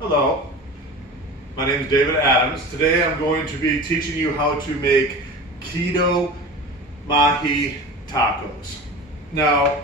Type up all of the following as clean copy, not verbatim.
Hello, my name is David Adams. Today I'm going to be teaching you how to make keto Mahi tacos. Now,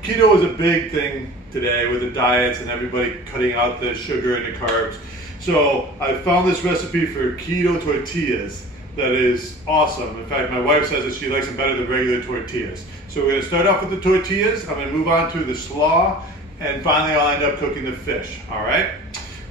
keto is a big thing today with the diets and everybody cutting out the sugar and the carbs. So I found this recipe for keto tortillas that is awesome. In fact, my wife says that she likes them better than regular tortillas. So we're going to start off with the tortillas. I'm going to move on to the slaw, and finally I'll end up cooking the fish. All right?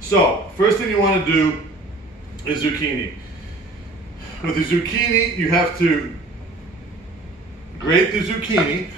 So first thing you want to do is zucchini. With the zucchini, you have to grate the zucchini.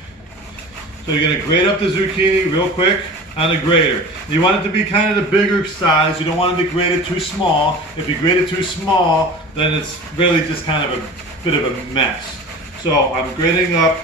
So you're going to grate up the zucchini real quick on a grater. You want it to be kind of the bigger size. You don't want it to grate it too small. If you grate it too small, then it's really just kind of a bit of a mess. So I'm grating up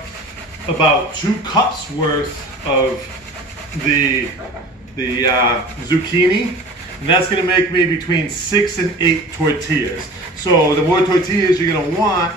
about 2 cups worth of the zucchini, and that's going to make me between 6 and 8 tortillas. So the more tortillas you're going to want,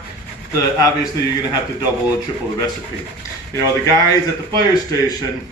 obviously you're going to have to double or triple the recipe. You know, the guys at the fire station,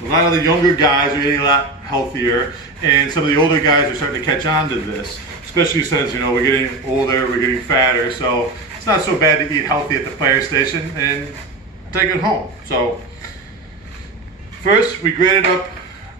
a lot of the younger guys are eating a lot healthier, and some of the older guys are starting to catch on to this, especially since, you know, we're getting older, we're getting fatter, so it's not so bad to eat healthy at the fire station and take it home. So first we grate it up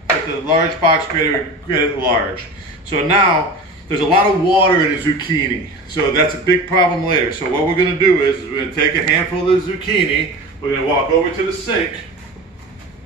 with the large box grater, we grate it large. So now there's a lot of water in the zucchini, so that's a big problem later. So what we're going to do is we're going to take a handful of the zucchini, we're going to walk over to the sink,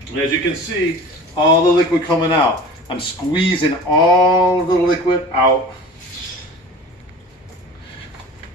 and as you can see, all the liquid coming out. I'm squeezing all the liquid out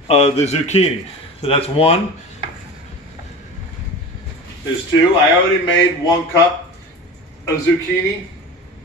of the zucchini. So that's 1. There's 2. I already made 1 cup of zucchini,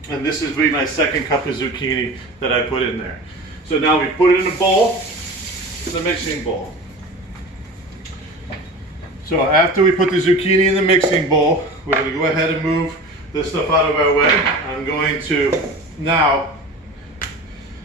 and this is my 2nd cup of zucchini that I put in there. So now we put it in a bowl, the mixing bowl. So after we put the zucchini in the mixing bowl, we're going to go ahead and move this stuff out of our way. I'm going to now,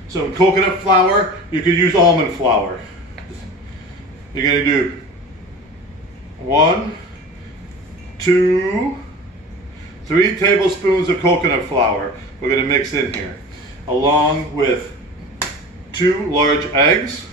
some coconut flour. You could use almond flour. You're going to do 1, 2, 3 tablespoons of coconut flour we're going to mix in here, along with 2 large eggs.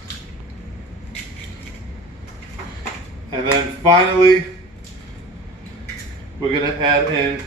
And then finally, we're going to add in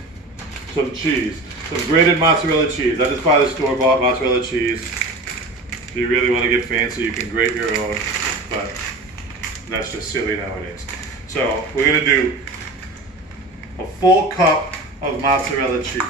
some cheese, some grated mozzarella cheese. I just buy the store-bought mozzarella cheese. If you really want to get fancy, you can grate your own, but that's just silly nowadays. So we're going to do a full cup of mozzarella cheese.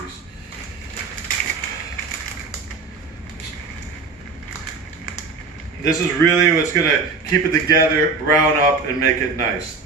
This is really what's going to keep it together, brown up, and make it nice.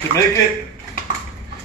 To make it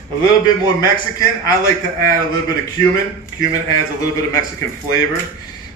a little bit more Mexican, I like to add a little bit of cumin. Cumin adds a little bit of Mexican flavor.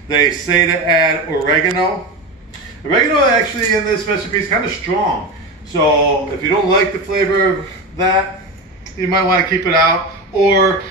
They say to add oregano. Oregano actually in this recipe is kind of strong. So if you don't like the flavor of that, you might want to keep it out. Or,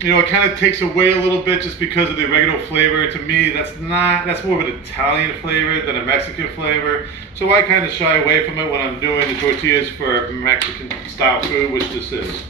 you know, it kind of takes away a little bit just because of the oregano flavor. To me, that's more of an Italian flavor than a Mexican flavor. So I kind of shy away from it when I'm doing the tortillas for Mexican style food, which this is.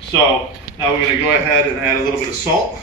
So now we're going to go ahead and add a little bit of salt,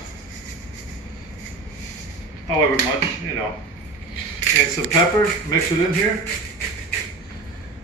however much, you know, and some pepper, mix it in here,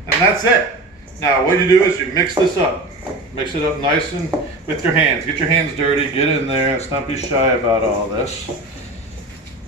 and that's it. Now what you do is you mix this up. Mix it up nice and with your hands. Get your hands dirty, get in there, let's not be shy about all this.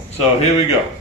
So here we go.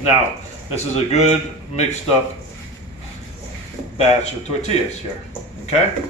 Now, this is a good mixed up batch of tortillas here, okay?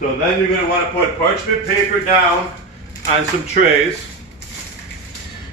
So then you're going to want to put parchment paper down on some trays.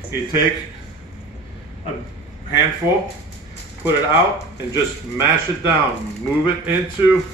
You take a handful, put it out, and just mash it down. Move it into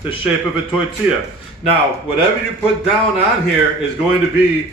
the shape of a tortilla. Now, whatever you put down on here is going to be,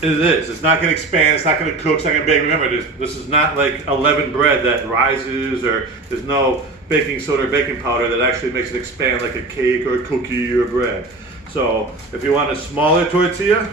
it's not going to expand, it's not going to cook, it's not going to bake. Remember, this is not like leavened bread that rises, or there's no baking soda or baking powder that actually makes it expand like a cake or a cookie or bread. So if you want a smaller tortilla,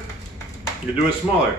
you do it smaller.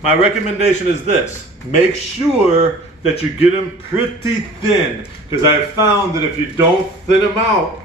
My recommendation is this: make sure that you get them pretty thin, because I've found that if you don't thin them out,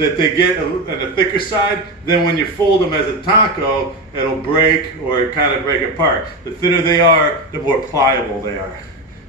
that they get on the thicker side, then when you fold them as a taco, it'll break or kind of break apart. The thinner they are, the more pliable they are.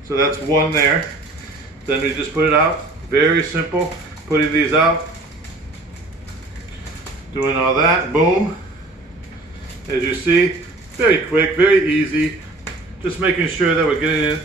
So that's one there. Then we just put it out. Very simple. Putting these out. Doing all that. Boom. As you see, very quick, very easy. Just making sure that we're getting it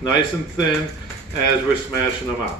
nice and thin as we're smashing them out.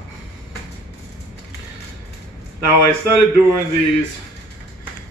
Now I started doing these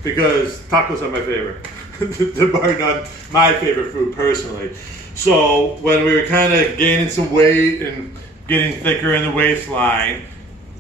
because tacos are my favorite. They're bar none my favorite food personally. So when we were kind of gaining some weight and getting thicker in the waistline,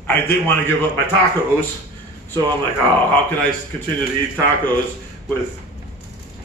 I didn't want to give up my tacos. So I'm like, oh, how can I continue to eat tacos with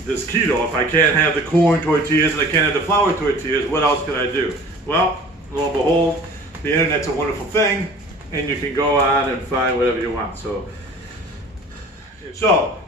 this keto? If I can't have the corn tortillas and I can't have the flour tortillas, what else can I do? Well, lo and behold, the internet's a wonderful thing, and you can go on and find whatever you want. So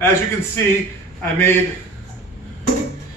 as you can see, I made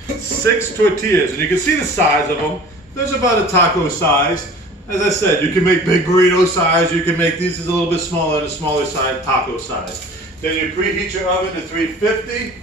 6 tortillas, and you can see the size of them. There's about a taco size. As I said, you can make big burrito size, you can make these a little bit smaller and a smaller size, taco size. Then you preheat your oven to 350.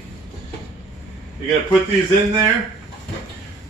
You're gonna put these in there.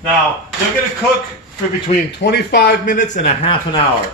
Now, they're gonna cook for between 25 minutes and a half an hour.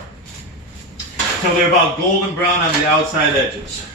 So they're about golden brown on the outside edges.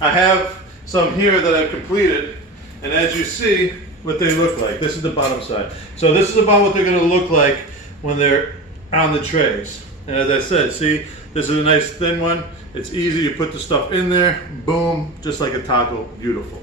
I have some here that I've completed, and as you see, what they look like. This is the bottom side. So this is about what they're gonna look like when they're on the trays. And as I said, see, this is a nice thin one. It's easy, you put the stuff in there, boom, just like a taco, beautiful.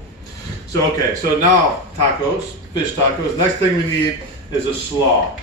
So okay, so now tacos, fish tacos. Next thing we need is a slaw.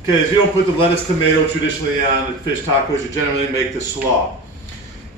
Because you don't put the lettuce, tomato traditionally on fish tacos, you generally make the slaw.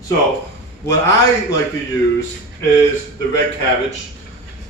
So what I like to use is the red cabbage.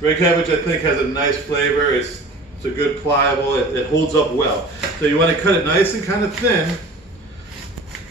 Red cabbage I think has a nice flavor. It's a good pliable, it holds up well. So you want to cut it nice and kind of thin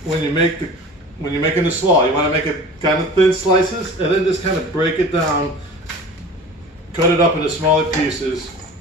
when you're making the slaw. You want to make it kind of thin slices and then just kind of break it down, cut it up into smaller pieces,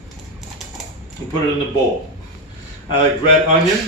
and put it in the bowl. I like red onion.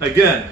Again,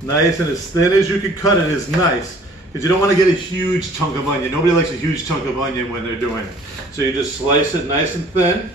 nice and as thin as you can cut it is nice, because you don't want to get a huge chunk of onion. Nobody likes a huge chunk of onion when they're doing it. So you just slice it nice and thin.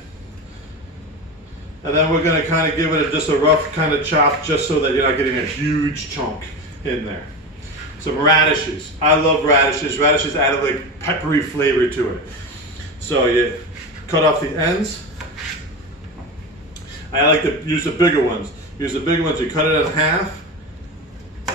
And then we're going to kind of give it just a rough kind of chop, just so that you're not getting a huge chunk in there. Some radishes. I love radishes. Radishes add a like peppery flavor to it. So you cut off the ends. I like to use the bigger ones. Use the bigger ones. You cut it in half,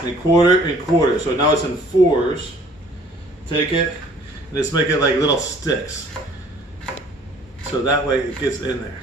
and quarter. So now it's in 4s. Take it and just make it like little sticks. So that way it gets in there.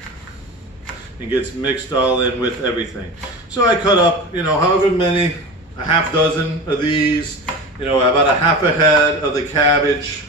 It gets mixed all in with everything. So I cut up, however many, a half dozen of these, about a half a head of the cabbage.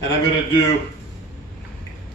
And I'm gonna do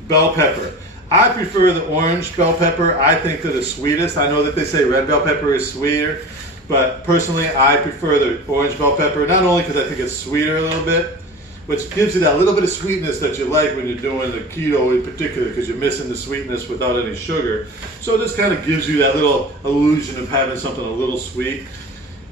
bell pepper. I prefer the orange bell pepper. I think they're the sweetest. I know that they say red bell pepper is sweeter, but personally I prefer the orange bell pepper, not only because I think it's sweeter a little bit, which gives you that little bit of sweetness that you like when you're doing the keto in particular, because you're missing the sweetness without any sugar. So this kind of gives you that little illusion of having something a little sweet.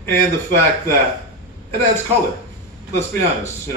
And the fact that it adds color. Let's be honest,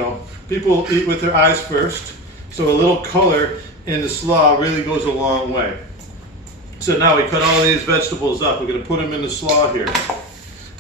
people eat with their eyes first, so a little color in the slaw really goes a long way. So now we cut all these vegetables up. We're going to put them in the slaw here.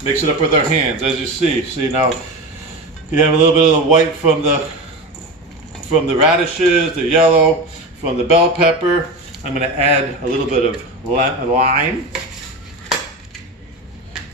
Mix it up with our hands, as you see. See now, you have a little bit of the white from the radishes, the yellow from the bell pepper. I'm going to add a little bit of lime.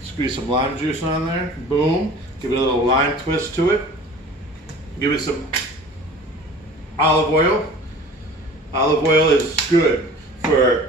Squeeze some lime juice on there. Boom. Give it a little lime twist to it. Give it some olive oil. Olive oil is good for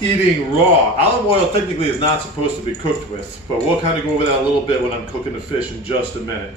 eating raw. Olive oil technically is not supposed to be cooked with, but we'll kind of go over that a little bit when I'm cooking the fish in just a minute.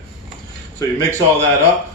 So you mix all that up.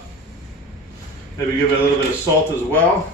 Maybe give it a little bit of salt as well.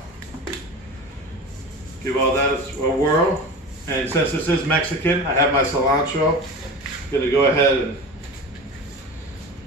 Give all that a whirl. And since this is Mexican, I have my cilantro. I'm gonna go ahead and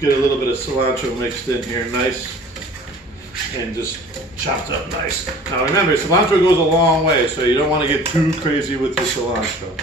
get a little bit of cilantro mixed in here, nice. And just chopped up nice. Now remember, cilantro goes a long way, so you don't want to get too crazy with your cilantro.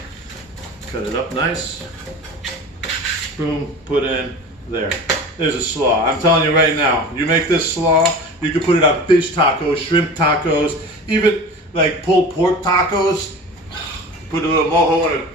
Cut it up nice. Boom, put in there. there's a slaw. I'm telling you right now, you make this slaw, you can put it on fish tacos, shrimp tacos, even like pulled pork tacos. Put a little mojo in it,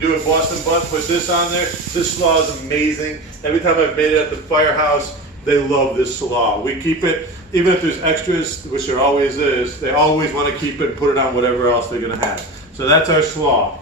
do a Boston butt, put this on there. This slaw is amazing. Every time I've made it at the firehouse, they love this slaw. We keep it, even if there's extras, which there always is, they always want to keep it and put it on whatever else they're going to have. So that's our slaw.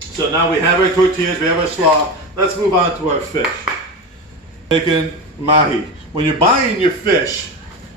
So now we have our tortillas, we have our slaw. Let's move on to our fish. Making mahi. When you're buying your fish,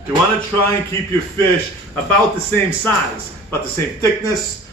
you want to try and keep your fish about the same size, about the same thickness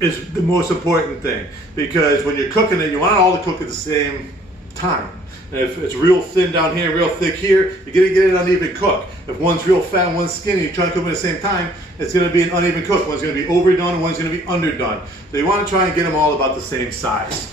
is the most important thing. Because when you're cooking it, you want it all to cook at the same time. And if it's real thin down here, real thick here, you're going to get an uneven cook. If one's real fat and one's skinny, you try to cook them at the same time, it's going to be an uneven cook. One's going to be overdone, one's going to be underdone. So you want to try and get them all about the same size.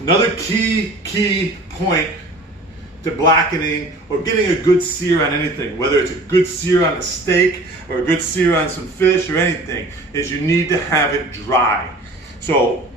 Another key point to blackening or getting a good sear on anything, whether it's a good sear on a steak or a good sear on some fish or anything, is you need to have it dry. So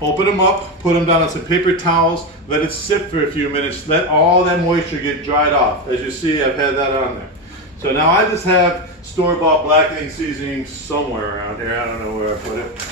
open them up, put them down on some paper towels, let it sit for a few minutes, let all that moisture get dried off. As you see, I've had that on there. So now I just have store-bought blackening seasoning somewhere around here. I don't know where I put it.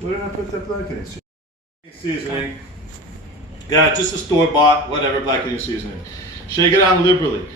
Where did I put that blackening seasoning? Got just a store-bought, whatever, blackening seasoning. Shake it on liberally.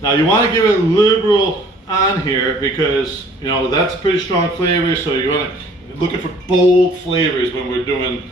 Now you want to give it liberal on here because, you know, that's a pretty strong flavor, so you want to looking for bold flavors when we're doing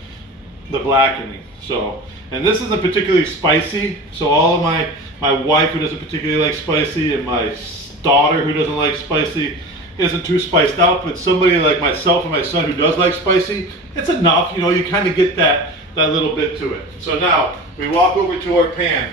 the blackening. So, and this isn't particularly spicy, so all of my wife who doesn't particularly like spicy and my daughter who doesn't like spicy isn't too spiced out, but somebody like myself and my son who does like spicy, it's enough, you know, you kind of get that little bit to it. So now we walk over to our pan.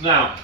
Now,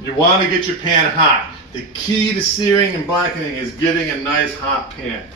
you want to get your pan hot. The key to searing and blackening is getting a nice hot pan.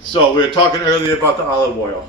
So we were talking earlier about the olive oil.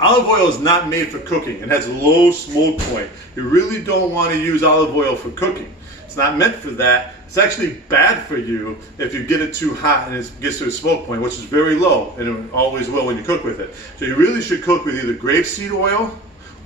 Olive oil is not made for cooking. It has a low smoke point. You really don't want to use olive oil for cooking. It's not meant for that. It's actually bad for you if you get it too hot and it gets to a smoke point, which is very low, and it always will when you cook with it. So you really should cook with either grapeseed oil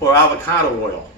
or avocado oil.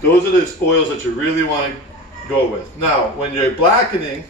Those are the oils that you really want to go with. Now, when you're blackening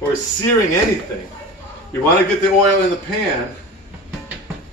or searing anything, you want to get the oil in the pan,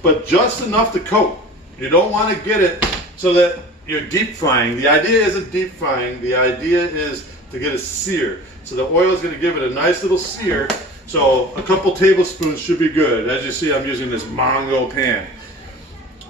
but just enough to coat. You don't want to get it so that you're deep frying. The idea isn't deep frying. The idea is to get a sear. So the oil is going to give it a nice little sear. So a couple tablespoons should be good. As you see, I'm using this Mongo pan.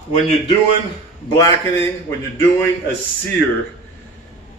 When you're doing blackening, when you're doing a sear,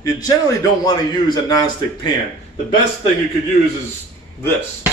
you generally don't want to use a nonstick pan. The best thing you could use is this,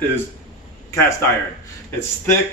is cast iron. It's thick,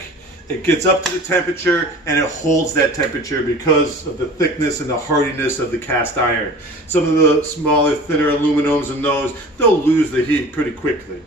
it gets up to the temperature, and it holds that temperature because of the thickness and the hardiness of the cast iron. Some of the smaller, thinner aluminums and those, they'll lose the heat pretty quickly.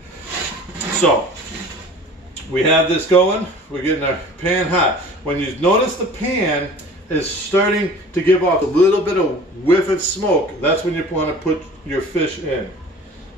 So, we have this going, we're getting our pan hot. When you notice the pan is starting to give off a little bit of whiff of smoke, that's when you want to put your fish in.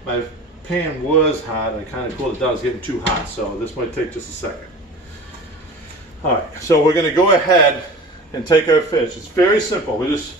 My pan was hot, I kind of cooled it down, it's getting too hot, so this might take just a second. Alright, so we're going to go ahead and take our fish. It's very simple. We just,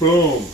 boom.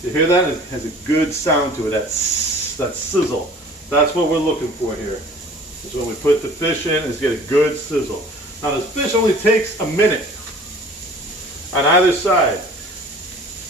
You hear that? It has a good sound to it, that sizzle. That's what we're looking for here. Is when we put the fish in, is get a good sizzle. Now this fish only takes a minute on either side.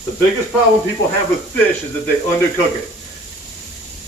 The biggest problem people have with fish is that they undercook it.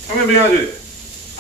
I'm going to be honest with you.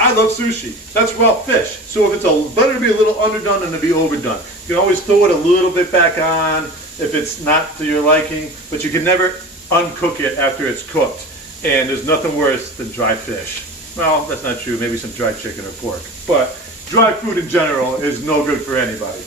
I love sushi. That's raw fish. So if it's better to be a little underdone than to be overdone. You can always throw it a little bit back on if it's not to your liking, but you can never uncook it after it's cooked. And there's nothing worse than dry fish. Well, that's not true. Maybe some dried chicken or pork. But dry food in general is no good for anybody.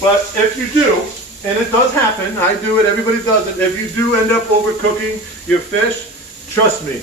But if you do, and it does happen, I do it, everybody does it, if you do end up overcooking your fish, trust me,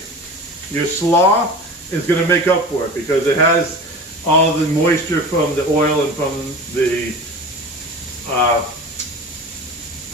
your slaw is going to make up for it because it has all the moisture from the oil and from the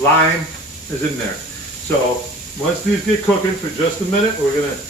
lime is in there. So once these get cooking for just a minute, we're going to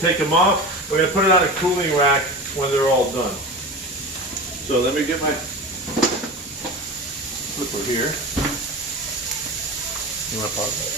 take them off. We're going to put it on a cooling rack when they're all done. So let me get my flipper here. You want to pause it?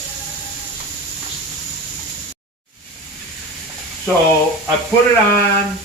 So I put it on,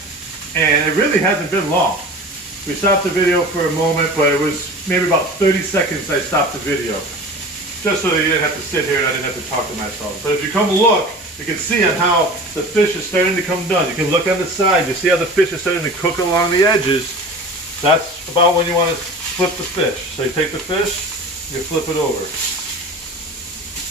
and it really hasn't been long. We stopped the video for a moment, but it was maybe about 30 seconds I stopped the video. Just so that you didn't have to sit here and I didn't have to talk to myself. But if you come look, you can see on how the fish is starting to come done. You can look on the side, you see how the fish is starting to cook along the edges. That's about when you want to flip the fish. So you take the fish, you flip it over.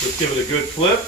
Let's give it a good flip.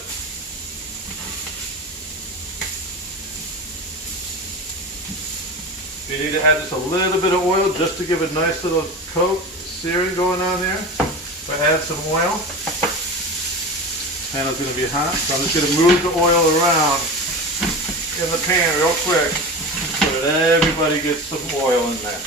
You need to add just a little bit of oil just to give a nice little coat, searing going on there. So add some oil. Pan's going to be hot, so I'm just going to move the oil around in the pan real quick so that everybody gets some oil in there.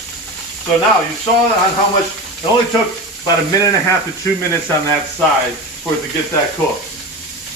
So now you saw on how much, it only took about 1.5 to 2 minutes on that side for it to get that cooked.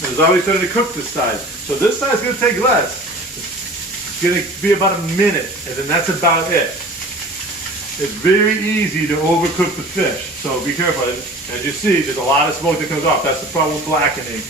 It's always starting to cook this side. So this side's going to take less. It's going to be about a minute, and then that's about it. It's very easy to overcook the fish, so be careful. As you see, there's a lot of smoke that comes off. That's the problem with blackening,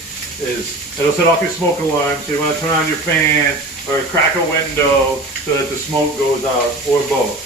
is it'll set off your smoke alarm, so you want to turn on your fan or crack a window so that the smoke goes out, or both.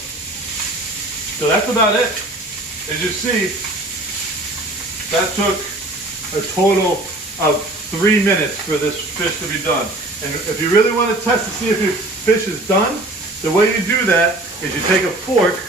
So that's about it. As you see, that took a total of 3 minutes for this fish to be done. And if you really want to test to see if your fish is done, the way you do that is you take a fork,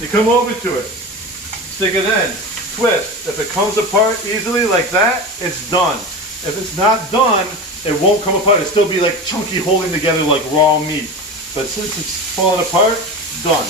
you come over to it, stick it in, twist. If it comes apart easily like that, it's done. If it's not done, it won't come apart. It'll still be like chunky holding together like raw meat. But since it's falling apart, done.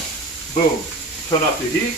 Boom. Turn off the heat,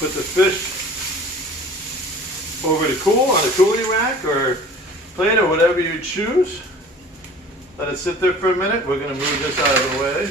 put the fish over to cool on a cooling rack or plate or whatever you choose. Let it sit there for a minute. We're going to move this out of the way.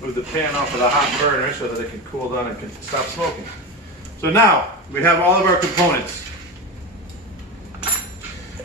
Move the pan off of the hot burner so that it can cool down and can stop smoking. So now we have all of our components.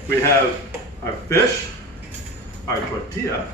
We have our fish, our tortilla,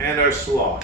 and our slaw.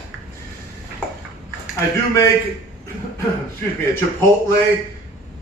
I do make, excuse me, a chipotle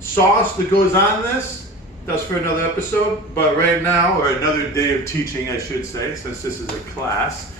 sauce that goes on this. That's for another episode, but right now, or another day of teaching, I should say, since this is a class.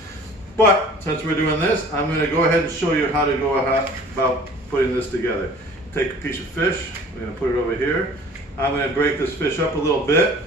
But since we're doing this, I'm going to go ahead and show you how to go about putting this together. Take a piece of fish, we're going to put it over here. I'm going to break this fish up a little bit.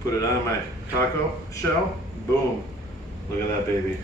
Put it on my taco shell. Boom. Look at that baby.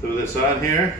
Throw this on here.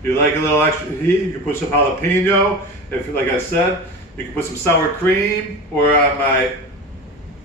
If you like a little extra heat, you can put some jalapeno. If, like I said, you can put some sour cream or my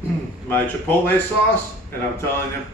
chipotle sauce, and I'm telling you,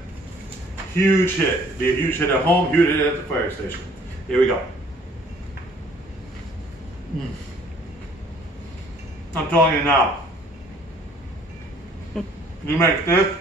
huge hit. It'd be a huge hit at home, huge hit at the fire station. Here we go. I'm telling you now, you make this,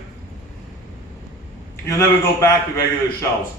you'll never go back to regular shells.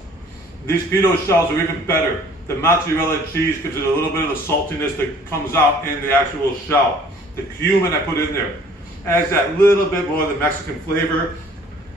These keto shells are even better. The mozzarella cheese gives it a little bit of the saltiness that comes out in the actual shell. The cumin I put in there adds that little bit more of the Mexican flavor.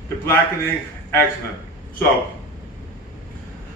The blackening, excellent. So,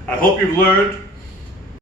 I hope you've learned